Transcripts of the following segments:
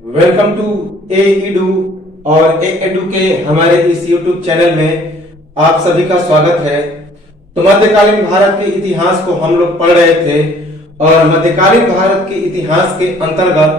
Welcome to edu और edu के हमारे इस यूट्यूब चैनल में आप सभी का स्वागत है। तो मध्यकालीन भारत के इतिहास को हम लोग पढ़ रहे थे और मध्यकालीन भारत के इतिहास के अंतर्गत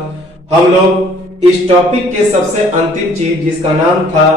हम लोग इस टॉपिक के सबसे अंतिम चीज जिसका नाम था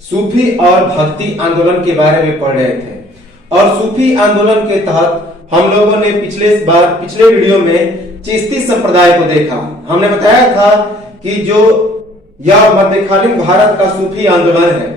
सूफी और भक्ति आंदोलन के बारे में पढ़ रहे थे। और सूफी आंदोलन के तहत हम लोगों ने पिछले वीडियो में चिश्ती संप्रदाय को देखा। हमने बताया था कि जो यह मध्यकालीन भारत का सूफी आंदोलन है,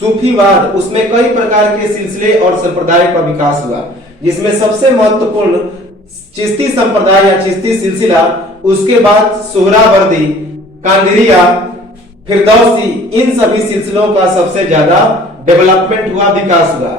सूफीवाद, उसमें कई प्रकार के सिलसिले और संप्रदाय का विकास हुआ, जिसमें सबसे महत्वपूर्ण चिश्ती संप्रदाय या चिश्ती सिलसिला, उसके बाद सोहरावर्दी, कादरिया, फिरदौसी, इन सभी सिलसिलों का सबसे ज्यादा डेवलपमेंट हुआ, विकास हुआ।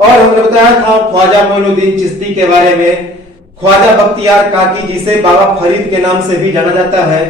और हमने बताया था ख्वाजा मोइनुद्दीन चिश्ती के बारे में, ख्वाजा बख्तियार काकी जिसे बाबा फरीद के नाम से भी जाना जाता है।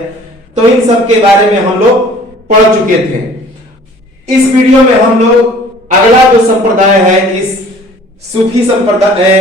तो इन सब के बारे में हम लोग पढ़ चुके थे। इस वीडियो में हम लोग अगला जो संप्रदाय है, इस सूफी संप्रदाय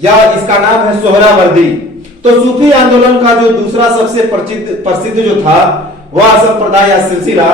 या इसका नाम है सोहरावर्दी। तो सूफी आंदोलन का जो दूसरा सबसे प्रसिद्ध जो था वह संप्रदाय या सिलसिला,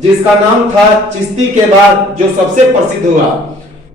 जिसका नाम था चिश्ती के बाद जो सबसे प्रसिद्ध हुआ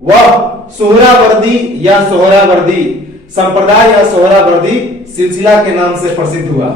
वह सोहरावर्दी या सोहरावर्दी संप्रदाय या सोहरावर्दी सिलसिला के नाम से प्रसिद्ध हुआ।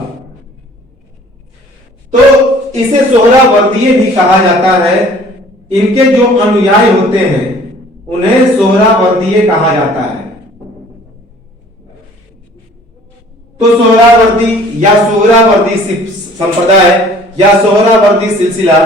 तो इसे सोहरावर्दीय भी कहा जाता है। इनके जो अनुयायी होते हैं उन्हें सोहरावर्दीय कहा जाता है। तो सोहरावर्दी या सोहरावर्दी संप्रदाय या सोहरावर्दी सिलसिला,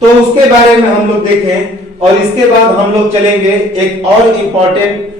तो उसके बारे में हम लोग देखें। और इसके बाद हम लोग चलेंगे एक और इंपॉर्टेंट,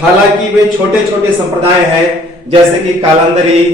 हालांकि वे छोटे छोटे संप्रदाय हैं जैसे कि कालंदरी,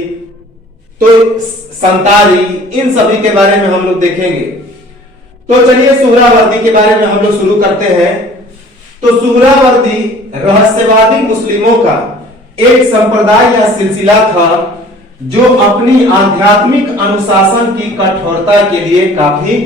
तो संतारी, इन सभी के बारे में हम लोग देखेंगे। तो चलिए सोहरावर्दी के बारे में हम लोग शुरू करते हैं। तो सोहरावर्दी रहस्यवादी मुस्लिमों का एक संप्रदाय या सिलसिला था जो अपनी आध्यात्मिक अनुशासन की कठोरता के लिए काफी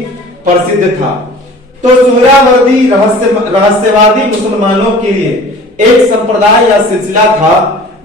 प्रसिद्ध था। तो सोहरावर्दी रहस्यवादी मुसलमानों के लिए एक संप्रदाय या सिलसिला था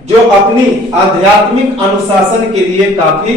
जो अपनी आध्यात्मिक अनुशासन के लिए काफी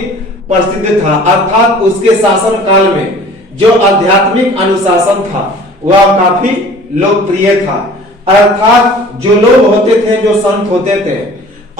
प्रसिद्ध था, अर्थात उसके शासन काल में जो आध्यात्मिक अनुशासन था वह काफी लोकप्रिय था। अर्थात जो लोग होते थे, जो संत होते थे,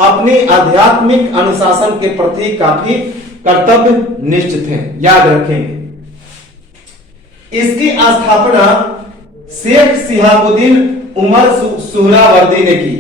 अपनी आध्यात्मिक अनुशासन के प्रति काफी कर्तव्य निष्ठ थे, याद रखेंगे। इसकी स्थापना शेख शिहाबुद्दीन उमर सोहरावर्दी ने की,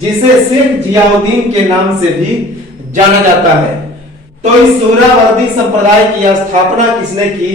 जिसे शेख जियाउद्दीन के नाम से भी जाना जाता है। तो इस सोहरावर्दी संप्रदाय की स्थापना किसने की?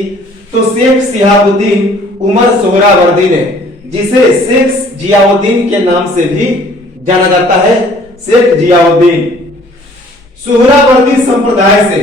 तो शेख शिहाबुद्दीन उमर सोहरावर्दी ने, जिसे शेख जियाउद्दीन के नाम से भी जाना जाता है, शेख जियाउद्दीन। सोहरावर्दी संप्रदाय से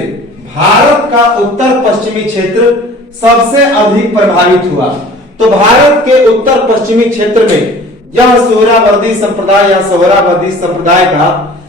भारत का उत्तर पश्चिमी क्षेत्र सबसे अधिक प्रभावित हुआ। तो भारत के उत्तर पश्चिमी क्षेत्र में यह सोहरावर्दी संप्रदाय या सोहरावर्दी संप्रदाय का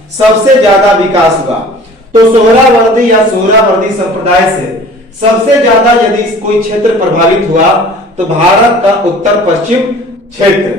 सबसे ज्यादा विकास हुआ। तो सोहरावर्दी या सोहरावर्दी संप्रदाय से सबसे ज्यादा यदि कोई क्षेत्र प्रभावित हुआ तो भारत का उत्तर पश्चिम क्षेत्र,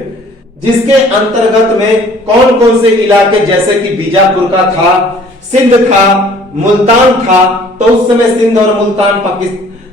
जिसके अंतर्गत में कौन कौन से इलाके, जैसे कि बीजापुर का था, सिंध था, मुल्तान था। तो उस समय सिंध और मुल्तान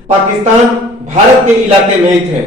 पाकिस्तान भारत के इलाके में ही थे,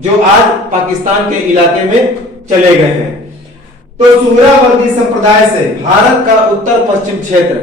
जो आज पाकिस्तान के इलाके में चले गए हैं। तो सोहरावर्दी संप्रदाय से भारत का उत्तर पश्चिम क्षेत्र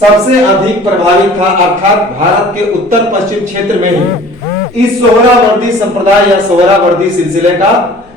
सबसे अधिक प्रभावित था, अर्थात भारत के उत्तर पश्चिम क्षेत्र में ही इस सोहरावर्दी संप्रदाय या सोहरावर्दी सिलसिले का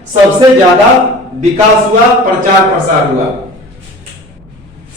सबसे ज्यादा विकास हुआ, प्रचार प्रसार हुआ।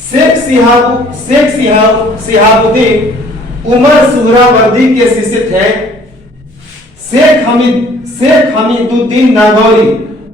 शेख शिहाबुद्दीन उमर सोहरावर्दी के शिष्य थे शेख हमीदुद्दीन नागौरी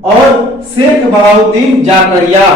और शेख बहाउद्दीन जाकरिया।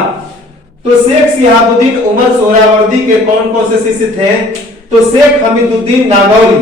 तो शेख शिहाबुद्दीन उमर सोहरावर्दी के कौन कौन से शिष्य थे? तो शेख हमीदुद्दीन नागौरी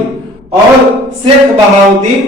और शेख बहाउद्दीन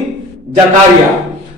जकारिया,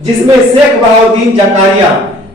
जिसमें शेख बहाउद्दीन जकारिया,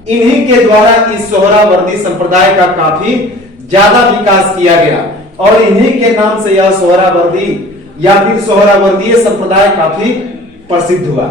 इन्हीं के द्वारा इस सोहरावर्दी संप्रदाय का काफी ज्यादा विकास किया गया और इन्हीं के नाम से यह सोहरावर्दी या फिर सोहरावर्दीय संप्रदाय काफी प्रसिद्ध हुआ।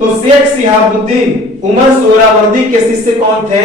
तो शेख शिहाबुद्दीन उमर सोहरावर्दी के शिष्य कौन थे?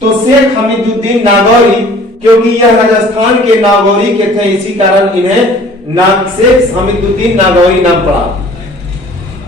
तो शेख हमीदुद्दीन नागौरी, क्योंकि यह राजस्थान के नागौरी के थे, इसी कारण इन्हें शेख हमीदुद्दीन नागौरी नाम पड़ा,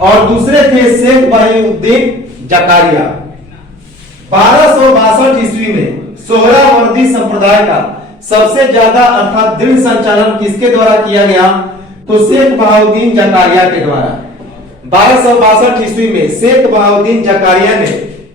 और दूसरे थे शेख बहीउद्दीन जकारिया। 1262 ईस्वी में सोहरावर्दी संप्रदाय का सबसे ज्यादा अर्थात दृढ़ संचालन किसके द्वारा किया गया? तो शेख बहाउद्दीन जकारिया के द्वारा। 1262 ईस्वी में शेख बहाउद्दीन जकारिया ने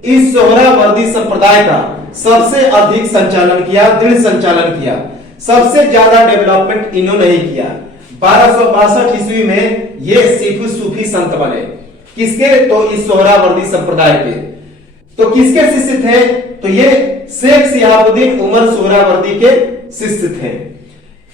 इस सोहरावर्दी संप्रदाय का सबसे अधिक संचालन किया, दृढ़ संचालन किया। सबसे ज्यादा डेवलपमेंट इन्होंने ही किया। 1262 ईस्वी में ये सूफी संत बने। किसके? तो इस सोहरावर्दी संप्रदाय के। तो किसके शिष्य थे? तो ये शेख शिहाबुद्दीन उमर सोहरावर्दी के शिष्य थे,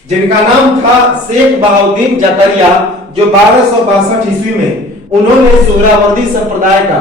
जिनका नाम था शेख बहाउद्दीन जकारिया, जो 1262 ईस्वी में उन्होंने सोहरावर्दी संप्रदाय का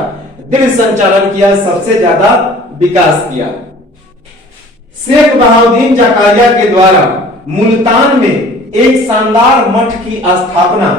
दृढ़ संचालन किया, सबसे ज्यादा विकास किया। शेख बहाउद्दीन जकारिया के द्वारा मुल्तान में एक शानदार मठ की स्थापना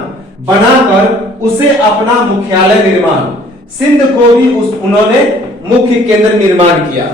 बनाकर उसे अपना मुख्यालय निर्माण, सिंध को भी उन्होंने मुख्य केंद्र निर्माण किया।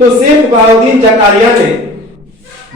तो शेख बहाउद्दीन जकारिया ने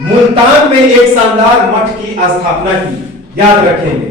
मुल्तान में एक शानदार मठ की स्थापना की। याद रखेंगे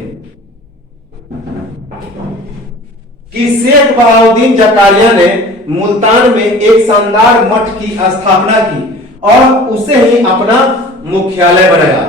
कि शेख बहाउद्दीन जकारिया ने मुल्तान में एक शानदार मठ की स्थापना की और उसे ही अपना मुख्यालय बनाया,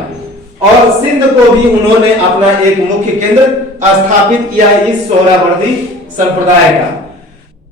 और सिंध को भी उन्होंने अपना एक मुख्य केंद्र स्थापित किया इस सोहरावर्दी संप्रदाय का।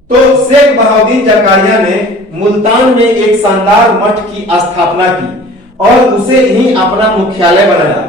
तो शेख बहाउद्दीन जकारिया ने मुल्तान में एक शानदार मठ की स्थापना की और उसे ही अपना मुख्यालय बनाया,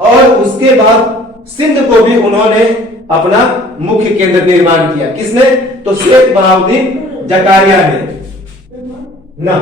और उसके बाद सिंध को भी उन्होंने अपना मुख्य केंद्र निर्माण किया। किसने? तो शेख बहाउद्दीन जकारिया ने ना।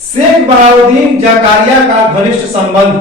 शेख बहाउद्दीन जकारिया का घनिष्ठ संबंध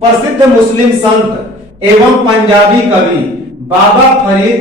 प्रसिद्ध मुस्लिम संत एवं पंजाबी कवि बाबा फरीद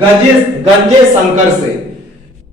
गंजे शंकर से।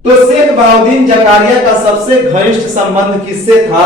तो शेख बहाउद्दीन जकारिया का सबसे घनिष्ठ संबंध किससे था?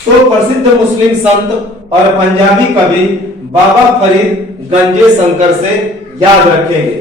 तो प्रसिद्ध मुस्लिम संत और पंजाबी कवि बाबा फरीद गंजे शंकर से। याद रखेंगे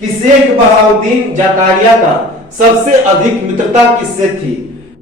कि शेख बहाउद्दीन जकारिया का सबसे अधिक मित्रता किससे थी?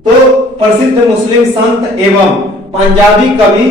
तो प्रसिद्ध मुस्लिम संत एवं पंजाबी कवि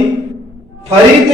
फरीद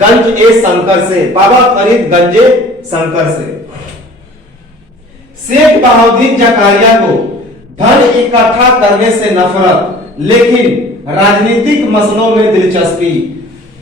गंज शंकर से, बाबा फरीद गंजे शंकर से। शेख बहाउद्दीन जकारिया को धन इकट्ठा करने से नफरत, लेकिन राजनीतिक मसलों में दिलचस्पी।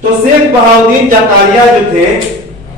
तो शेख बहाउद्दीन जकारिया जो थे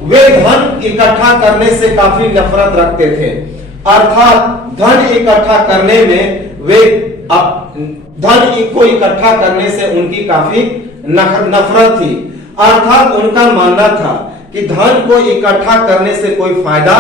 वे धन इकट्ठा करने से काफी नफरत रखते थे, अर्थात धन इकट्ठा करने में वे धन को इकट्ठा करने से उनकी काफी नफरत थी। अर्थात उनका मानना था कि धन को इकट्ठा करने से कोई फायदा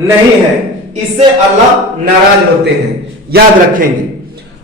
नहीं है, इससे अल्लाह नाराज होते हैं। याद रखेंगे।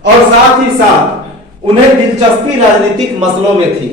और साथ ही साथ उन्हें दिलचस्पी राजनीतिक मसलों में थी।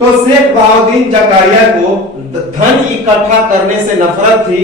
तो शेख बहाउद्दीन जकारिया को धन इकट्ठा करने से नफरत थी,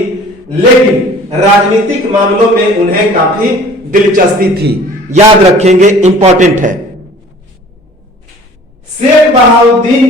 लेकिन राजनीतिक मामलों में उन्हें काफी दिलचस्पी थी। याद रखेंगे, इंपॉर्टेंट है। शेख बहाउद्दीन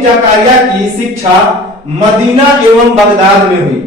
जकारिया की शिक्षा मदीना एवं बगदाद में हुई,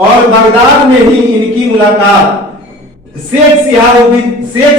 और बगदाद में ही इनकी मुलाकात शेख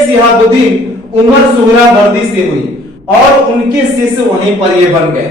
शिहाबुद्दीन उमर सोहरावर्दी से हुई, और उनके शिष्य वहीं पर ये बन गए।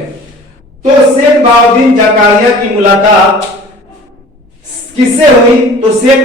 तो शेख बहाउद्दीन जकारिया की मुलाकात किससे हुई? तो शेख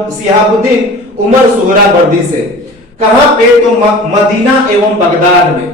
शिहाबुद्दीन उमर सोहरावर्दी से। कहां पे? तो मदीना एवं बगदाद में।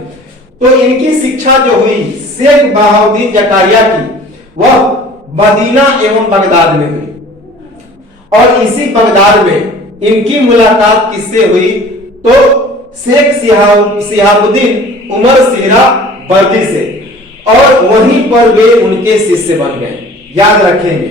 तो इनकी शिक्षा जो हुई शेख बहाउद्दीन जकारिया की, वह मदीना एवं बगदाद में हुई, और इसी बगदाद में इनकी मुलाकात किससे हुई? तो शेख शिहाबुद्दीन उमर सोहरावर्दी से, और वहीं पर वे उनके शिष्य बन गए। याद रखेंगे।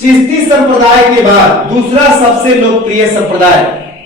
चिश्ती संप्रदाय के बाद दूसरा सबसे लोकप्रिय संप्रदाय,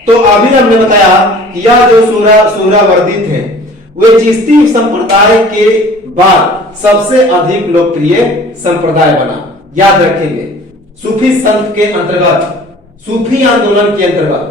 तो अभी हमने बताया कि यह जो सोहरावर्दी थे वे चिश्ती संप्रदाय के बाद सबसे अधिक लोकप्रिय संप्रदाय बना। याद रखेंगे, सूफी संत के अंतर्गत, सूफी आंदोलन के अंतर्गत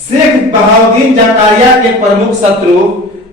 शेख बहाउद्दीन जकारिया के प्रमुख शत्रु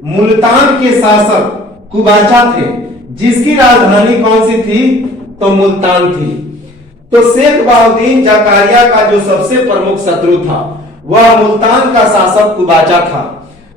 मुल्तान के शासक कुबाचा थे, जिसकी राजधानी कौन सी थी? तो मुल्तान थी। तो शेख बहाउद्दीन जकारिया का जो सबसे प्रमुख शत्रु था वह मुल्तान का शासक कुबाचा था,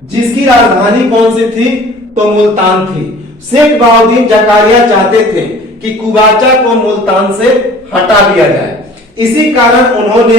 जिसकी राजधानी कौन सी थी? तो मुल्तान थी। शेख बहाउद्दीन जकारिया चाहते थे कि कुबाचा को मुल्तान से हटा दिया जाए। इसी कारण उन्होंने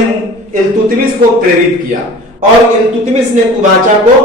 इल्तुतमिश को प्रेरित किया और इल्तुतमिश ने कुबाचा को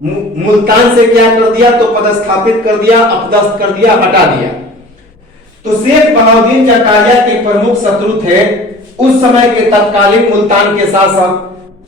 मुल्तान से क्या कर दिया? तो पदस्थापित कर दिया, अपदस्थ कर दिया, हटा दिया। तो शेख बहाउद्दीन जकारिया के प्रमुख शत्रु थे उस समय के तत्कालीन मुल्तान के शासक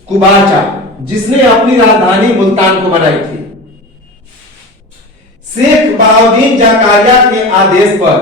कुबाचा, जिसने अपनी राजधानी मुल्तान को बनाई थी। शेख बहाउद्दीन जकारिया के आदेश पर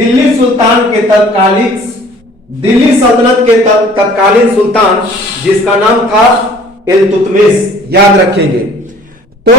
दिल्ली सल्तनत के तत्कालीन सुल्तान, जिसका नाम था इल्तुतमिश, याद रखेंगे। तो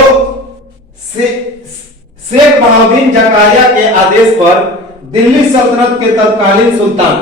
शेख बहाउद्दीन जकारिया के आदेश पर दिल्ली सल्तनत के तत्कालीन सुल्तान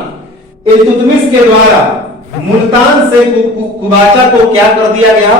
इल्तुतमिश के द्वारा मुल्तान से कुबाचा को क्या कर दिया गया?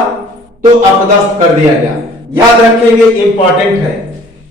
तो अपदस्थ कर दिया गया। याद रखेंगे, इंपॉर्टेंट है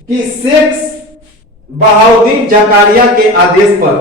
कि शेख बहाउद्दीन जकारिया के आदेश पर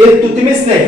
इल्तुतमिश ने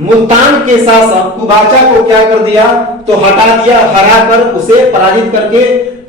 मुल्तान के शासक कुबाचा को क्या कर दिया? तो हटा दिया, हराकर उसे पराजित करके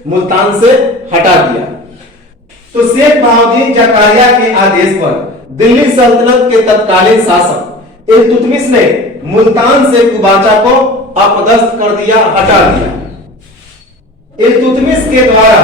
मुल्तान से हटा दिया। तो शेख बहाउद्दीन जकारिया के आदेश पर दिल्ली सल्तनत के तत्कालीन शासक इल्तुतमिश ने मुल्तान से कुबाचा को अपदस्थ कर दिया, हटा दिया। इल्तुतमिश के द्वारा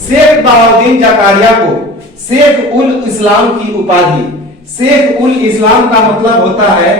शेख बहाउद्दीन जकारिया को शेख उल इस्लाम की उपाधि, शेख उल इस्लाम का मतलब होता है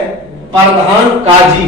प्रधान काजी।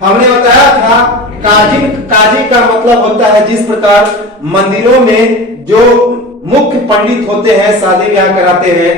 हमने बताया था काजी का मतलब होता है जिस प्रकार मंदिरों में जो मुख्य पंडित होते हैं, शादी ब्याह कराते हैं,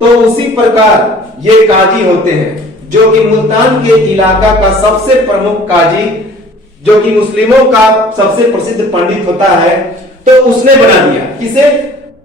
तो उसी प्रकार ये काजी होते हैं, जो कि मुल्तान के इलाका का सबसे प्रमुख काजी, जो कि मुस्लिमों का सबसे प्रसिद्ध पंडित होता है, तो उसने बना दिया। किसे?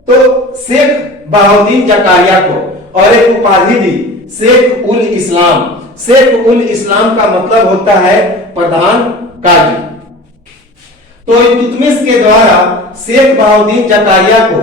तो शेख बहाउद्दीन जकारिया को, और एक उपाधि दी शेख उल इस्लाम। शेख उल इस्लाम का मतलब होता है प्रधान काजी। तो इल्तुतमिश के द्वारा शेख बहाउद्दीन जकारिया को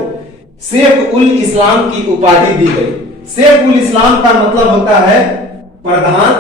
शेख उल इस्लाम की उपाधि दी गई। शेख उल इस्लाम का मतलब होता है प्रधान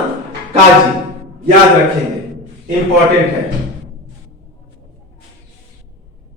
काजी, याद रखेंगे, इंपॉर्टेंट है।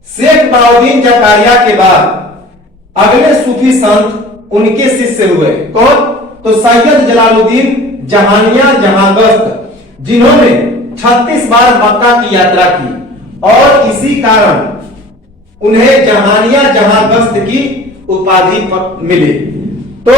शेख बहाउद्दीन जकारिया के बाद अगले सूफी संत उनके शिष्य हुए। कौन? तो सैयद जलालुद्दीन जहानिया जहांगश्त, जिन्होंने 36 बार मक्का की यात्रा की और इसी कारण उन्हें जहानिया जहांगश्त की उपाधि मिली। तो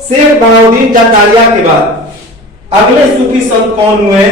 शेख बहाउद्दीन जकारिया के बाद अगले सूफी संत कौन हुए?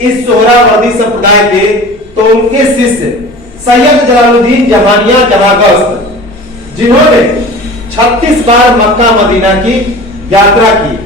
इस सोहरावर्दी संप्रदाय के, तो उनके शिष्य सैयद जलालुद्दीन जहानिया जहांगश्त, जिन्होंने 36 बार मक्का मदीना की यात्रा की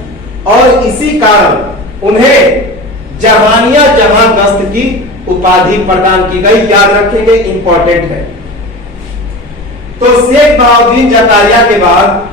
और इसी कारण उन्हें जहानिया जहांगश्त की उपाधि प्रदान की गई। याद रखेंगे, इंपॉर्टेंट है। तो शेख बहाउद्दीन जकारिया के बाद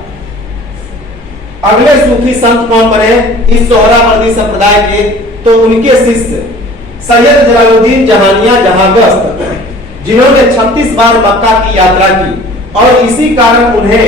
अगले सूफी संत कौन बने? इस सोहरावर्दी संप्रदाय के, तो उनके शिष्य सैयद जलालुद्दीन जहानिया जहांगश्त, जिन्होंने 36 बार मक्का की यात्रा की और इसी कारण उन्हें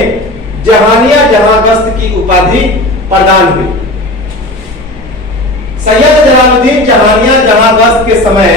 जहानिया जहांगश्त की उपाधि प्रदान हुई। सैयद जलालुद्दीन जहानिया जहांगश्त के समय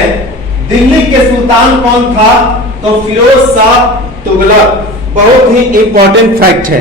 दिल्ली के सुल्तान कौन था? तो फिरोज शाह तुगलक। बहुत ही इंपॉर्टेंट फैक्ट है,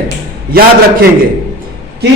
याद रखेंगे कि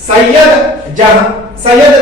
सैयद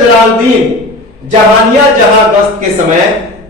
जलालुद्दीन जहानिया जहांगश्त के समय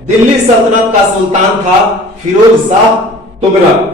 दिल्ली सल्तनत का सुल्तान था फिरोज शाह तुगलक।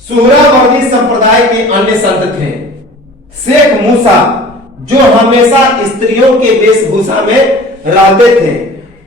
सुहरावर्दी संप्रदाय के अन्य संत थे शेख मूसा, जो हमेशा स्त्रियों के वेशभूषा में रहते थे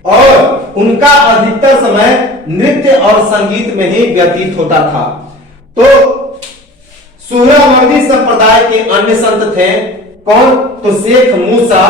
और उनका अधिकतर समय नृत्य और संगीत में ही व्यतीत होता था। तो सुहरावर्दी संप्रदाय के अन्य संत थे कौन? तो शेख मूसा,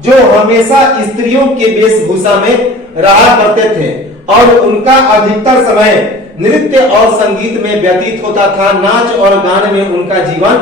जो हमेशा स्त्रियों के वेशभूषा में रहा करते थे और उनका अधिकतर समय नृत्य और संगीत में व्यतीत होता था, नाच और गान में उनका जीवन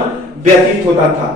व्यतीत होता था।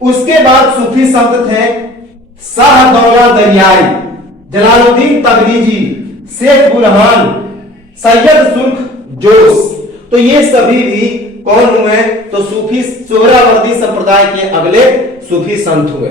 उसके बाद सूफी संत थे शाहदौला दरियाई, जलालुद्दीन तबरीजी, शेख बुरहान, सैयद सुर्ख जोश। तो ये सभी भी कौन हुए? तो सूफी सोहरावर्दी संप्रदाय के अगले सूफी संत हुए।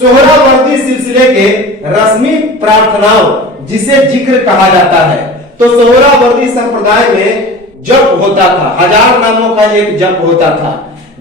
सोहरावर्दी सिलसिले के रस्मी प्रार्थनाओं जिसे जिक्र कहा जाता है। तो सोहरावर्दी संप्रदाय में जप होता था, 1000 नामों का एक जप होता था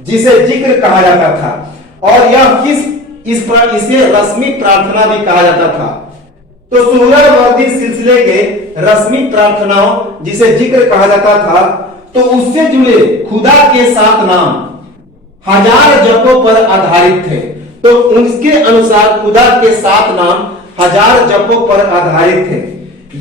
जिसे जिक्र कहा जाता था और यह इसे रस्मी प्रार्थना भी कहा जाता था। तो सोहरावर्दी सिलसिले के रस्मी प्रार्थनाओं जिसे जिक्र कहा जाता था, तो उससे जुड़े खुदा के 7 नाम 1000 जपों पर आधारित थे। तो उनके अनुसार खुदा के 7 नाम 1000 जपों पर आधारित थे।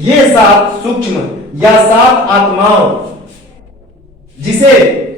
ये 7 सूक्ष्म या 7 आत्माओं जिसे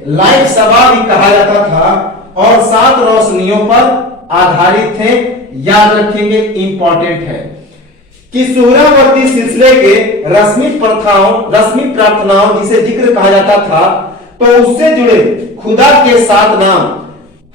लाइफ सभा भी कहा जाता था और 7 रोशनियों पर आधारित थे। याद रखेंगे, इंपॉर्टेंट है कि सोहरावर्दी सिलसिले के रस्मी प्रार्थनाओं जिसे जिक्र कहा जाता था, तो उससे जुड़े खुदा के 7 नाम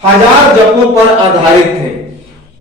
1000 जपों पर आधारित थे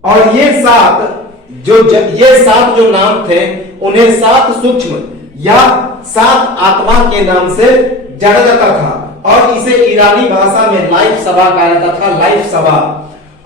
और ये 7 जो नाम थे उन्हें 7 सूक्ष्म या 7 आत्मा के नाम से जाना जाता था और इसे ईरानी भाषा में लाइफ सभा कहा जाता था, लाइफ सभा।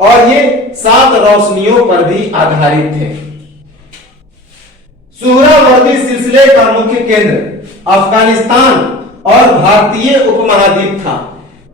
और ये 7 रोशनियों पर भी आधारित थे। सोहरावर्दी सिलसिले का मुख्य केंद्र अफगानिस्तान और भारतीय उपमहाद्वीप था,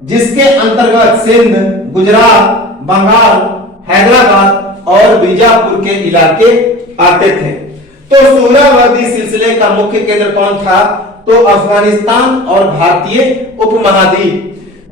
जिसके अंतर्गत सिंध, गुजरात, बंगाल, हैदराबाद और बीजापुर के इलाके आते थे। तो सोहरावर्दी सिलसिले का मुख्य केंद्र कौन था? तो अफगानिस्तान और भारतीय उपमहाद्वीप,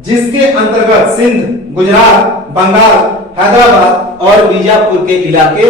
जिसके अंतर्गत सिंध, गुजरात, बंगाल, हैदराबाद और बीजापुर के इलाके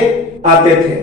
आते थे।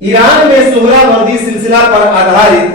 ईरान में सोहरावर्दी सिलसिला पर आधारित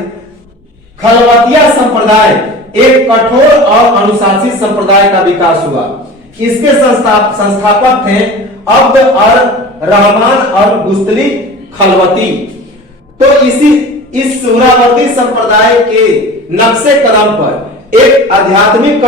खलवतिया संप्रदाय एक कठोर और अनुशासित संप्रदाय का विकास हुआ। इसके संस्थापक थे अब्द अर रहमान और गुस्तली खलवती। तो इस सोहरावर्दी संप्रदाय के नक्शे कदम पर एक आध्यात्मिक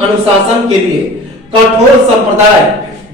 अनुशासन के लिए कठोर संप्रदाय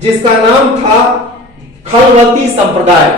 जिसका नाम था खलवती संप्रदाय,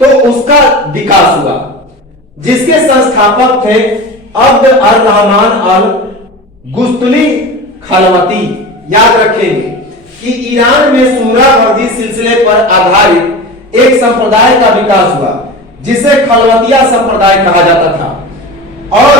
तो उसका विकास हुआ, जिसके संस्थापक थे अब्द अर रहमान अल गुस्तली खलवती। याद रखेंगे कि ईरान में सोहरावर्दी सिलसिले पर आधारित एक संप्रदाय का विकास हुआ जिसे खलवतिया संप्रदाय कहा जाता था और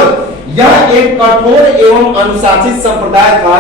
यह एक कठोर एवं अनुशासित संप्रदाय था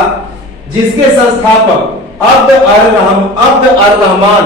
जिसके संस्थापक अब्द अर रहमान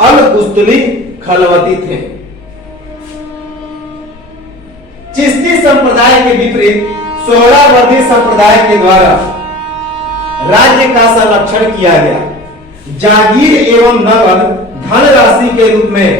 अल गुस्तली खलवती थे। चिश्ती संप्रदाय के विपरीत सोहरावर्दी संप्रदाय के द्वारा राज्य का संरक्षण किया गया। जागीर एवं नगद धन राशि के रूप में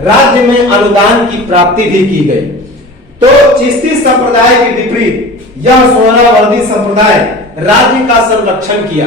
राज्य में अनुदान की प्राप्ति भी की गई। तो चिश्ती संप्रदाय के विपरीत यह सोहरावर्दी संप्रदाय राज्य का संरक्षण किया।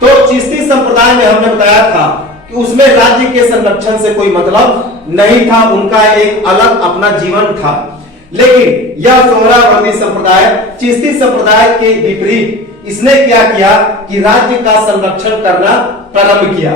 तो चिश्ती संप्रदाय में हमने बताया था कि उसमें राज्य के संरक्षण से कोई मतलब नहीं था, उनका एक अलग अपना जीवन था। लेकिन यह सोहरावर्दी संप्रदाय चिश्ती संप्रदाय के विपरीत इसने क्या किया कि राज्य का संरक्षण करना प्रारंभ किया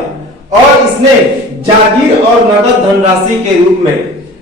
और इसने जागीर और नगद धनराशि के रूप में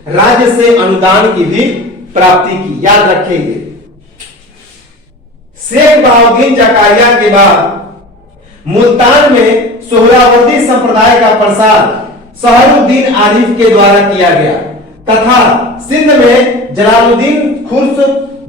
राज्य से अनुदान की भी प्राप्ति की। याद रखेंगे, शेख बहाउद्दीन जकारिया के बाद मुल्तान में सोहरावर्दी संप्रदाय का प्रसार सहरुद्दीन आरिफ के द्वारा किया गया तथा सिंध में जलालुद्दीन खुर्स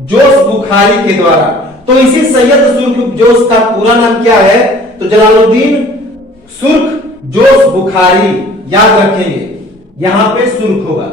जोश बुखारी के द्वारा। तो इसी सैयद सुर्ख जोश का पूरा नाम क्या है? तो जलालुद्दीन सुर्ख जोश बुखारी। याद रखेंगे, यहां पे सुर्ख होगा।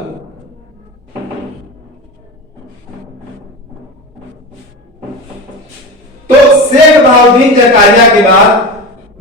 तो शेख बहाउद्दीन जकारिया के बाद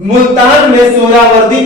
मुल्तान में सोहरावर्दी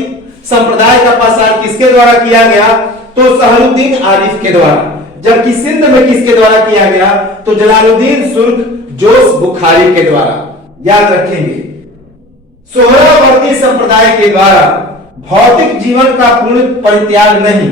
संप्रदाय का प्रसार किसके द्वारा किया गया? तो सहरुद्दीन आरिफ के द्वारा। जबकि सिंध में किसके द्वारा किया गया? तो जलालुद्दीन सुर्ख जोश बुखारी के द्वारा। याद रखेंगे, सोहरावर्दी संप्रदाय के द्वारा भौतिक जीवन का पूर्ण परित्याग नहीं।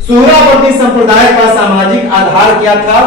सोहरावर्दी संप्रदाय का सामाजिक आधार क्या था?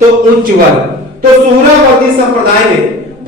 तो उच्च वर्ग। तो सोहरावर्दी संप्रदाय ने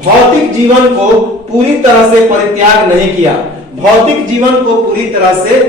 भौतिक जीवन को पूरी तरह से परित्याग नहीं किया, भौतिक जीवन को पूरी तरह से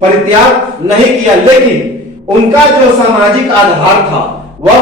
परित्याग नहीं किया, लेकिन उनका जो सामाजिक आधार था वह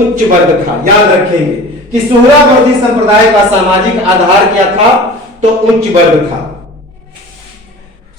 उच्च वर्ग था। याद रखेंगे कि सोहरावर्दी संप्रदाय का सामाजिक आधार क्या था? तो उच्च वर्ग था।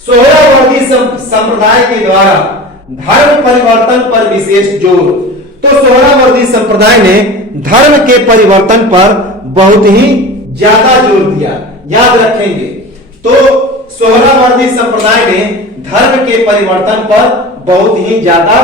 सोहरावर्दी संप्रदाय के द्वारा धर्म परिवर्तन पर विशेष जोर। तो सोहरावर्दी संप्रदाय ने धर्म के परिवर्तन पर बहुत ही ज्यादा जोर दिया, याद रखेंगे। तो सोहरावर्दी संप्रदाय ने धर्म के परिवर्तन पर बहुत ही ज्यादा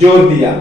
जोर दिया।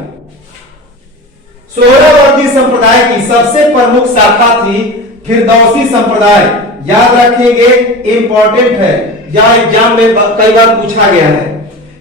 सोहरावर्दी संप्रदाय की सबसे प्रमुख शाखा थी फिरदौसी संप्रदाय, याद रखेंगे, इंपॉर्टेंट है, या एग्जाम में कई बार पूछा गया है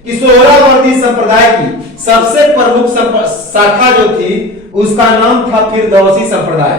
कि सोहरावर्दी संप्रदाय की सबसे प्रमुख शाखा जो थी उसका नाम था फिरदौसी संप्रदाय,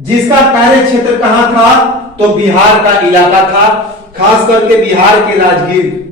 जिसका कार्य क्षेत्र कहां था, तो बिहार का इलाका था, खास करके बिहार के राजगीर।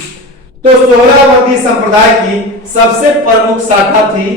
तो सोहरावर्दी संप्रदाय की सबसे प्रमुख शाखा थी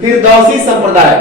फिरदौसी संप्रदाय,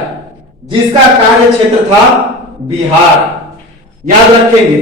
जिसका कार्य क्षेत्र था बिहार, याद रखेंगे।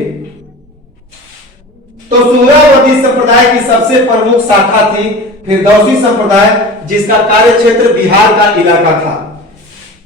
तो सोहरावर्दी संप्रदाय की सबसे प्रमुख शाखा थी फिरदौसी संप्रदाय, जिसका कार्य क्षेत्र बिहार का इलाका था।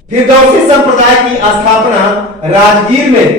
फिरदौसी संप्रदाय की स्थापना राजगीर में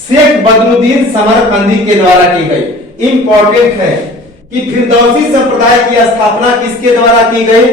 शेख बदरुद्दीन समरकंदी के द्वारा की गई। इंपॉर्टेंट है कि फिरदौसी संप्रदाय की स्थापना किसके द्वारा की गई,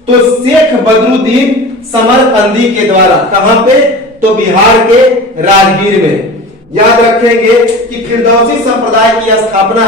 तो शेख बदरुद्दीन समरकंदी के द्वारा। कहां पे, तो बिहार के राजगीर में। याद रखेंगे कि फिरदौसी संप्रदाय की स्थापना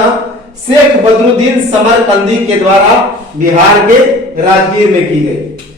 शेख बदरुद्दीन समरकंदी के द्वारा बिहार के राजगीर में की गई।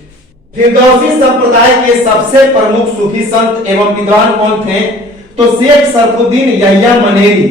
फिरदौसी संप्रदाय के सबसे प्रमुख सूफी संत एवं विद्वान कौन थे, तो शेख सरफुद्दीन यहिया मनेरी।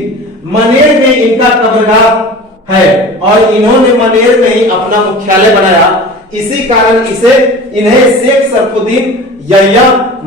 मनेर में इनका कब्रगाह है और इन्होंने मनेर में ही अपना मुख्यालय बनाया, इसी कारण इन्हें शेख सरफुद्दीन यहिया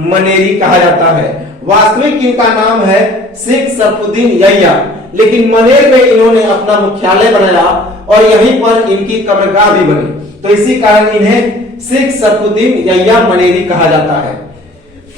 मनेरी कहा जाता है। वास्तविक इनका नाम है शेख सरफुद्दीन यहिया, लेकिन मनेर में इन्होंने अपना मुख्यालय बनाया और यहीं पर इनकी कब्रगाह भी बनी, तो इसी कारण इन्हें शेख सरफुद्दीन यहिया मनेरी कहा जाता है।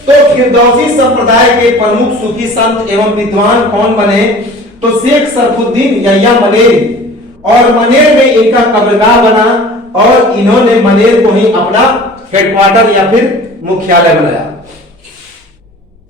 तो फिरदौसी संप्रदाय के प्रमुख सूफी संत एवं विद्वान कौन बने, तो शेख सरफुद्दीन यहिया मनेरी, और मनेर में इनका कब्रगाह बना और इन्होंने मनेर को ही अपना हेडक्वार्टर या फिर मुख्यालय बनाया।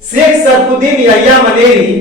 शेख सरफुद्दीन यहिया मनेरी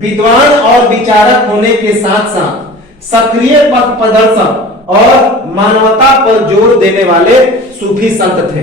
विद्वान और विचारक होने के साथ साथ सक्रिय पथ प्रदर्शक और मानवता पर जोर देने वाले सूफी संत थे।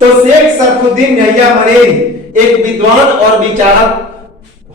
तो शेख सरफुद्दीन यहिया मनेरी एक विद्वान और विचारक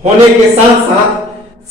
होने के साथ साथ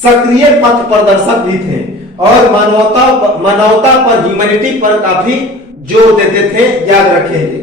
सक्रिय पथ प्रदर्शक भी थे और मानवता पर, ह्यूमैनिटी पर काफी जोर देते थे। याद रखेंगे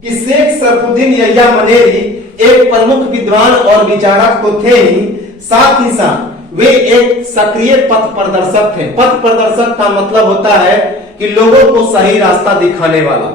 कि शेख सरफुद्दीन यहिया मनेरी एक प्रमुख विद्वान और विचारक तो थे ही, साथ ही साथ वे एक सक्रिय पथ प्रदर्शक थे। पथ प्रदर्शक का मतलब होता है कि लोगों को सही रास्ता दिखाने वाला।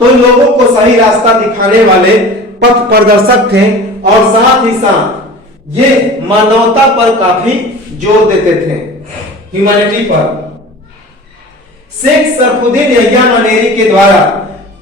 तो लोगों को सही रास्ता दिखाने वाले पथ प्रदर्शक थे और साथ ही साथ ये मानवता पर काफी जोर देते थे, ह्यूमैनिटी पर। शेख सरफुद्दीन यहिया मनेरी के द्वारा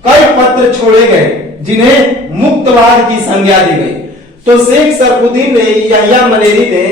कई पत्र छोड़े गए जिन्हें मुक्तवाद की संज्ञा दी गई। तो शेख सरफुद्दीन यहिया मनेरी ने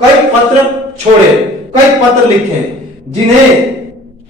कई पत्र छोड़े, कई पत्र लिखे जिन्हें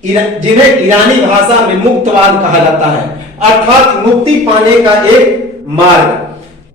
ईरानी भाषा में मुक्तवाद कहा जाता है, अर्थात मुक्ति पाने का एक मार्ग।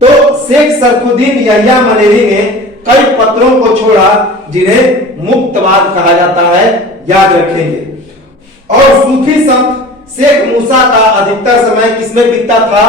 तो शेख सरफुद्दीन यहिया मनेरी ने कई पत्रों को छोड़ा जिन्हें मुक्तवाद कहा जाता है, याद रखेंगे। और सूफी संत शेख मूसा का अधिकतर समय किसमें बीतता था,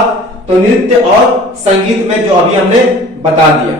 तो नृत्य और संगीत में, जो अभी हमने बता दिया।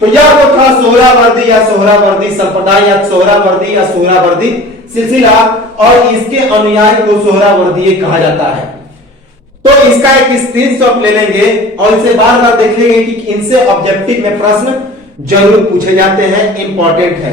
तो यह वो था सोहरावर्दी या सोहरावर्दी संप्रदाय या सोहरावर्दी सिलसिला, और इसके अनुयायी को सोहरावर्दी कहा जाता है। तो इसका एक स्क्रीनशॉट ले लेंगे और इसे बार बार देखेंगे कि इनसे ऑब्जेक्टिव में प्रश्न जरूर पूछे जाते हैं, इंपॉर्टेंट है।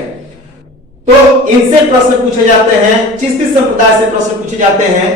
तो इनसे प्रश्न पूछे जाते हैं, चिश्ती संप्रदाय से प्रश्न पूछे जाते हैं,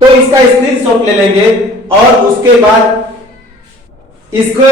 तो इसका स्क्रीनशॉट ले लेंगे और उसके बाद इसको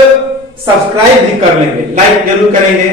सब्सक्राइब भी कर लेंगे, लाइक जरूर करेंगे,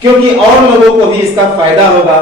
क्योंकि और लोगों को भी इसका फायदा होगा।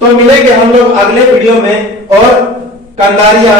तो मिलेंगे हम लोग अगले वीडियो में, और कंदारिया,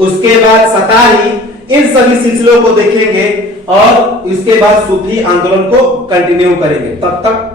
उसके बाद सतारी, इन सभी सिलसिलों को देखेंगे और इसके बाद सूफी आंदोलन को कंटिन्यू करेंगे। तब तक